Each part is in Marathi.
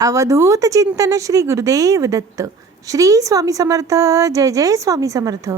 अवधूत चिंतन श्री गुरुदेव दत्त. श्री स्वामी समर्थ. जय जय स्वामी समर्थ.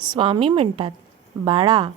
स्वामी म्हणतात, बाळा,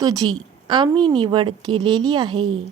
तुझी आम्ही निवड केलेली आहे.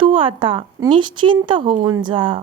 तू आता निश्चिंत होऊन जा.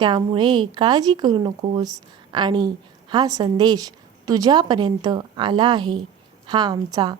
त्यामुळे काळजी करू नकोस. आणि हा संदेश तुझ्यापर्यंत आला आहे. हा आमचा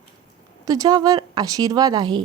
तुझ्यावर आशीर्वाद आहे.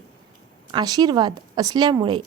आशीर्वाद असल्यामुळे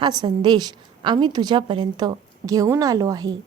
हा संदेश आम्ही तुझ्यापर्यंत घेऊन आलो आहे.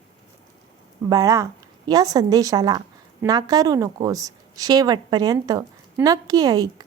बाळा, या संदेशाला नाकारू नकोस. शेवटपर्यंत नक्की ऐक.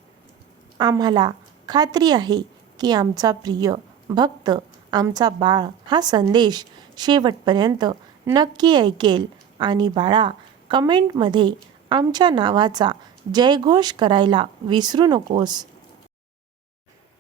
आम्हाला खात्री आहे की आमचा प्रिय भक्त, आमचा बाळ हा संदेश शेवटपर्यंत नक्की ऐकेल. आणि बाळा, कमेंटमध्ये आमच्या नावाचा जयघोष करायला विसरू नकोस.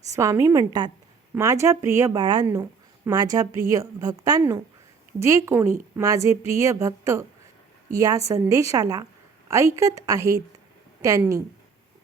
स्वामी म्हणतात, माझ्या प्रिय बाळांनो, माझ्या प्रिय भक्तांनो, जे कोणी माझे प्रिय भक्त या संदेशाला ऐकत आहेत त्यांनी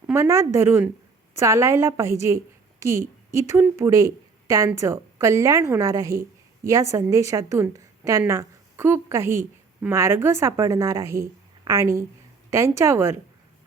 मनात धरून चालायला पाहिजे की इथून पुढे त्यांचं कल्याण होणार आहे. या संदेशातून त्यांना खूप काही मार्ग सापडणार आहे आणि त्यांच्यावर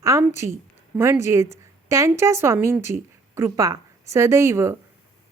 आमची म्हणजेच त्यांच्या स्वामींची कृपा सदैव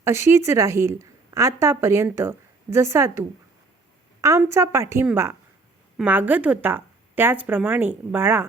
अशीच राहील. आतापर्यंत जसा तू आमचा पाठिंबा मागत होता त्याचप्रमाणे बाळा,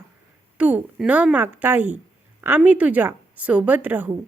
तू न मागताही आम्ही तुझ्या सोबत राहू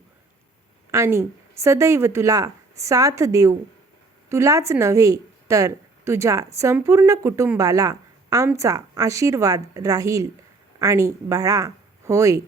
आणि सदैव तुला साथ देऊ. तुलाच नव्हे तर तुझ्या संपूर्ण कुटुंबाला आमचा आशीर्वाद राहील. आणि बाळा, होय,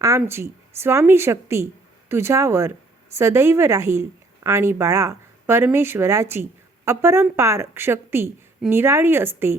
आमची स्वामी शक्ती तुझ्यावर सदैव राहील. आणि बाळा, परमेश्वराची अपरंपार शक्ती निराळी असते.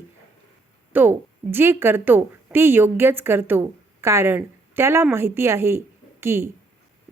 तो जे करतो ते योग्यच करतो, कारण त्याला माहिती आहे की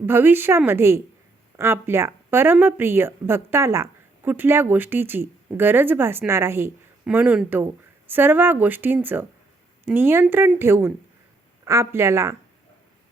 भविष्यामध्ये आपल्या परमप्रिय भक्ताला कुठल्या गोष्टीची गरज भासणार आहे. म्हणून तो सर्व गोष्टींचं नियंत्रण ठेवून आपल्याला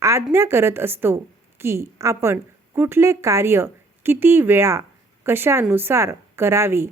आज्ञा करत असतो की आपण कुठले कार्य किती वेळा कशानुसार करावे.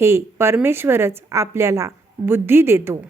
हे परमेश्वरच आपल्याला बुद्धी देतो.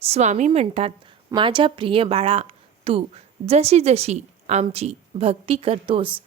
स्वामी म्हणतात, माझ्या प्रिय बाळा, तू जशी जशी आमची भक्ती करतोस,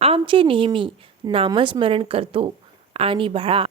आमचे नेहमी नामस्मरण करतो आणि बाळा,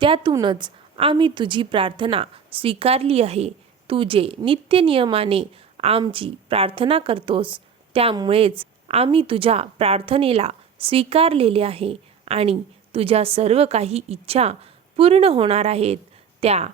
त्यातूनच आम्ही तुझी प्रार्थना स्वीकारली आहे. तू जे नित्यनियमाने आमची प्रार्थना करतोस त्यामुळेच आम्ही तुझ्या प्रार्थनेला स्वीकारलेले आहे आणि तुझ्या सर्व काही इच्छा पूर्ण होणार आहेत. त्या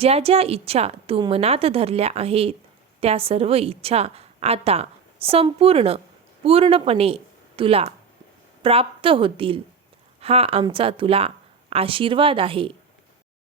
ज्या ज्या इच्छा तू मनात धरल्या आहेत त्या सर्व इच्छा आता पूर्णपणे तुला प्राप्त होतील. हा आमचा तुला आशीर्वाद आहे.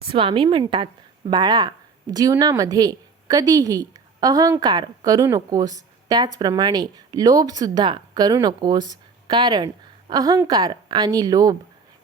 स्वामी म्हणतात, बाळा, जीवनामध्ये कधीही अहंकार करू नकोस. त्याचप्रमाणे लोभसुद्धा करू नकोस, कारण अहंकार आणि लोभ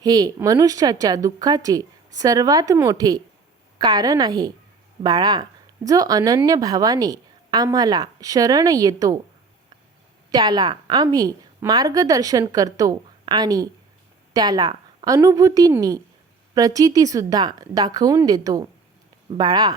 हे मनुष्याच्या दुःखाचे सर्वात मोठे कारण आहे. बाळा, जो अनन्य भावाने आम्हाला शरण येतो त्याला आम्ही मार्गदर्शन करतो आणि त्याला अनुभूतींनी प्रचितीसुद्धा दाखवून देतो. बाळा,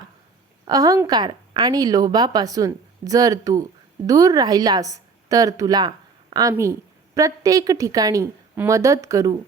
अहंकार आणि लोभापासून जर तू दूर राहिलास तर तुला आम्ही प्रत्येक ठिकाणी मदत करू.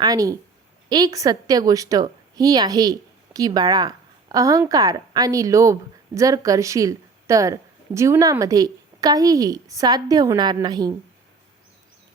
आणि एक सत्य गोष्ट ही आहे की बाळा, अहंकार आणि लोभ जर करशील तर जीवनामध्ये काहीही साध्य होणार नाही.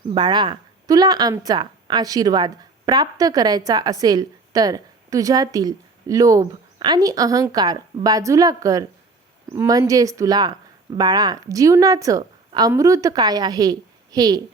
बाळा, तुला आमचा आशीर्वाद प्राप्त करायचा असेल तर तुझ्यातील लोभ आणि अहंकार बाजूला कर. म्हणजेच तुला बाळा जीवनाचं अमृत काय आहे हे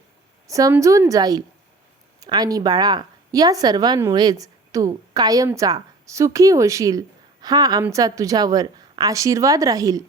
समजून जाईल. आणि बाळा, या सर्वांमुळेच तू कायमचा सुखी होशील. हा आमचा तुझ्यावर आशीर्वाद राहील.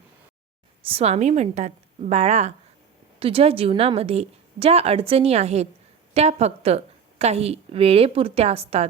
स्वामी म्हणतात, बाळा, तुझ्या जीवनामध्ये ज्या अडचणी आहेत त्या फक्त काही वेळेपुरत्या असतात.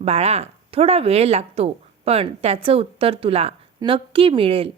बाळा, थोडा वेळ लागतो पण त्याचं उत्तर तुला नक्की मिळेल.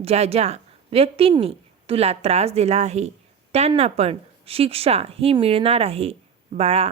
ज्या ज्या व्यक्तींनी तुला त्रास दिला आहे त्यांना पण शिक्षा ही मिळणार आहे. बाळा,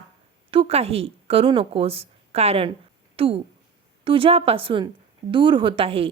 तू काही करू नकोस, कारण तू तुझ्यापासून दूर होत आहे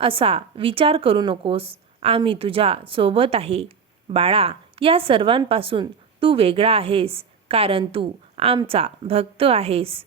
असा विचार करू नकोस. आम्ही तुझ्या सोबत आहे. बाळा, या सर्वांपासून तू वेगळा आहेस, कारण तू आमचा भक्त आहेस.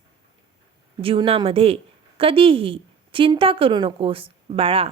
जीवनामध्ये कधीही चिंता करू नकोस बाळा.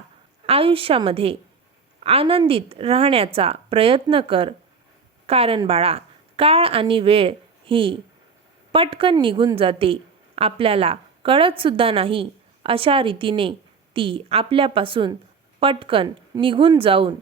आयुष्यामध्ये आनंदित राहण्याचा प्रयत्न कर, कारण बाळा, काळ आणि वेळ ही पटकन निघून जाते. आपल्याला कळतसुद्धा नाही अशा रीतीने ती आपल्यापासून पटकन निघून जाऊन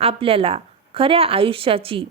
आपल्याला खऱ्या आयुष्याची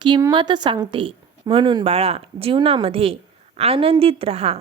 किंमत सांगते. म्हणून बाळा, जीवनामध्ये आनंदित राहा,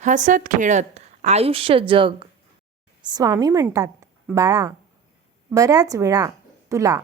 हसत खेळत आयुष्य जग. स्वामी म्हणतात, बाळा, बऱ्याच वेळा तुला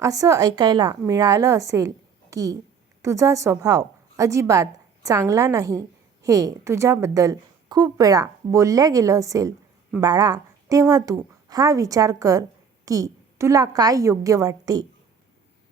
असं ऐकायला मिळालं असेल की तुझा स्वभाव अजिबात चांगला नाही. हे तुझ्याबद्दल खूप वेळा बोलल्या गेलं असेल. बाळा, तेव्हा तू हा विचार कर की तुला काय योग्य वाटते.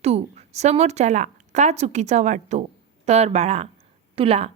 तू समोरच्याला का चुकीचा वाटतो. तर बाळा, तुला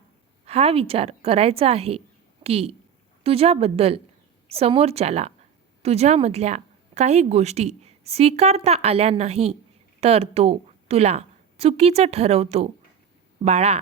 हा विचार करायचा आहे की तुझ्याबद्दल समोरच्याला तुझ्यामधल्या काही गोष्टी स्वीकारता आल्या नाही तर तो तुला चुकीचं ठरवतो. बाळा,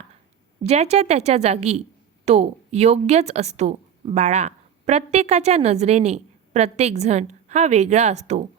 ज्याच्या त्याच्या जागी तो योग्यच असतो. बाळा, प्रत्येकाच्या नजरेने प्रत्येकजण हा वेगळा असतो.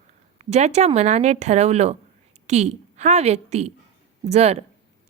ज्याच्या मनाने ठरवलं की हा व्यक्ती जर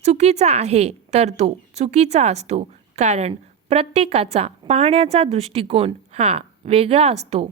चुकीचा आहे तर तो चुकीचा असतो, कारण प्रत्येकाचा पाहण्याचा दृष्टिकोन हा वेगळा असतो.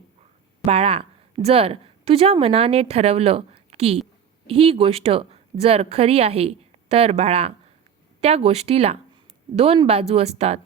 बाळा, जर तुझ्या मनाने ठरवलं की ही गोष्ट जर खरी आहे तर बाळा, त्या गोष्टीला दोन बाजू असतात.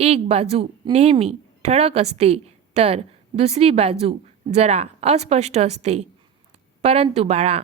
एक बाजू नेहमी ठळक असते तर दुसरी बाजू जरा अस्पष्ट असते. परंतु बाळा,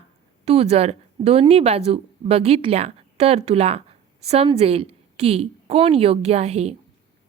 तू जर दोन्ही बाजू बघितल्या तर तुला समजेल की कोण योग्य आहे.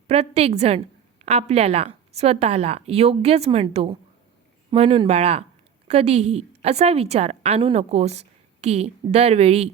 प्रत्येकजण आपल्याला स्वतःला योग्यच म्हणतो. म्हणून बाळा, कधीही असा विचार आणू नकोस की दरवेळी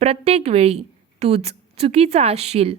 प्रत्येक वेळी तूच चुकीचा असशील.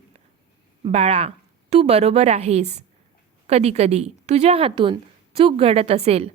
बाळा, तू बरोबर आहेस. कधीकधी तुझ्या हातून चूक घडत असेल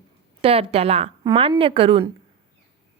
तर त्याला मान्य करून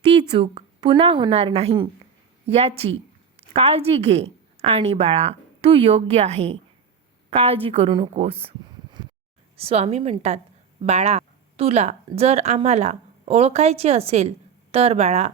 ती चूक पुन्हा होणार नाही याची काळजी घे. आणि बाळा, तू योग्य आहे, काळजी करू नकोस. स्वामी म्हणतात, बाळा, तुला जर आम्हाला ओळखायचे असेल तर बाळा,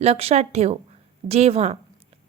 लक्षात ठेव, जेव्हा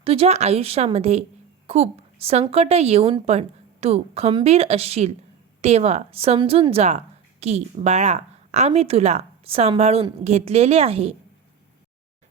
तुझ्या आयुष्यामध्ये खूप संकट येऊन पण तू खंबीर असशील तेव्हा समजून जा की बाळा, आम्ही तुला सांभाळून घेतलेले आहे.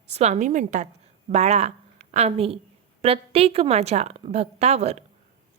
स्वामी म्हणतात, बाळा, आम्ही प्रत्येक माझ्या भक्तावर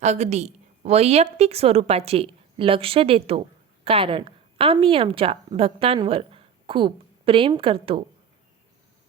अगदी वैयक्तिक स्वरूपाचे लक्ष देतो, कारण आम्ही आमच्या भक्तांवर खूप प्रेम करतो.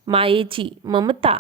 मायेची ममता,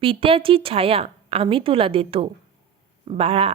पित्याची छाया आम्ही तुला देतो. बाळा,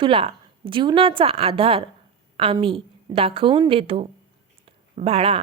तुला जीवनाचा आधार आम्ही दाखवून देतो. बाळा,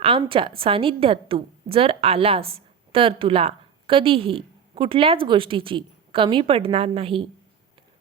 आमच्या सानिध्यात तू जर आलास तर तुला कधीही कुठल्याच गोष्टीची कमी पडणार नाही.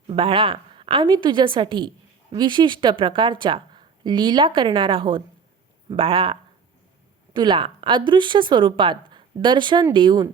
बाळा, आम्ही तुझ्यासाठी विशिष्ट प्रकारच्या लीला करणार आहोत. बाळा, तुला अदृश्य स्वरूपात दर्शन देऊन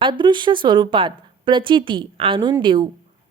अदृश्य स्वरूपात प्रचिती आणून देऊ.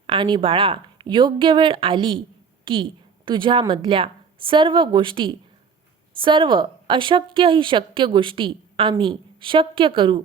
आणि बाळा, योग्य वेळ आली की तुझ्यामधल्या सर्व गोष्टी, सर्व अशक्य ही शक्य गोष्टी आम्ही शक्य करू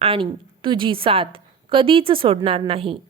आणि तुझी साथ कधीच सोडणार नाही.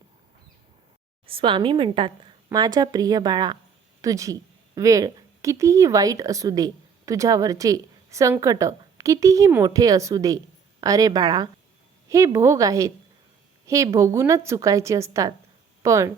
स्वामी म्हणतात, माझ्या प्रिय बाळा, तुझी वेळ कितीही वाईट असू दे, तुझ्यावरचे संकट कितीही मोठे असू दे, अरे बाळा, हे भोग आहेत, हे भोगूनच चुकायचे असतात. पण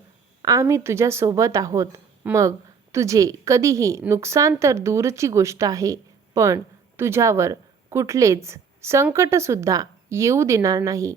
आम्ही तुझ्यासोबत आहोत. मग तुझे कधीही नुकसान तर दूरची गोष्ट आहे, पण तुझ्यावर कुठलेच संकटसुद्धा येऊ देणार नाही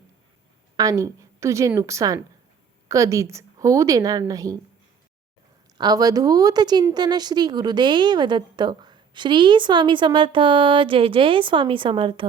आणि तुझे नुकसान कधीच होऊ देणार नाही. अवधूत चिंतन श्री गुरुदेव दत्त. श्री स्वामी समर्थ. जय जय स्वामी समर्थ.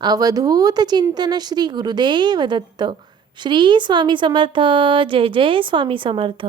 अवधूत चिंतन श्री गुरुदेव दत्त. श्री स्वामी समर्थ. जय जय स्वामी समर्थ.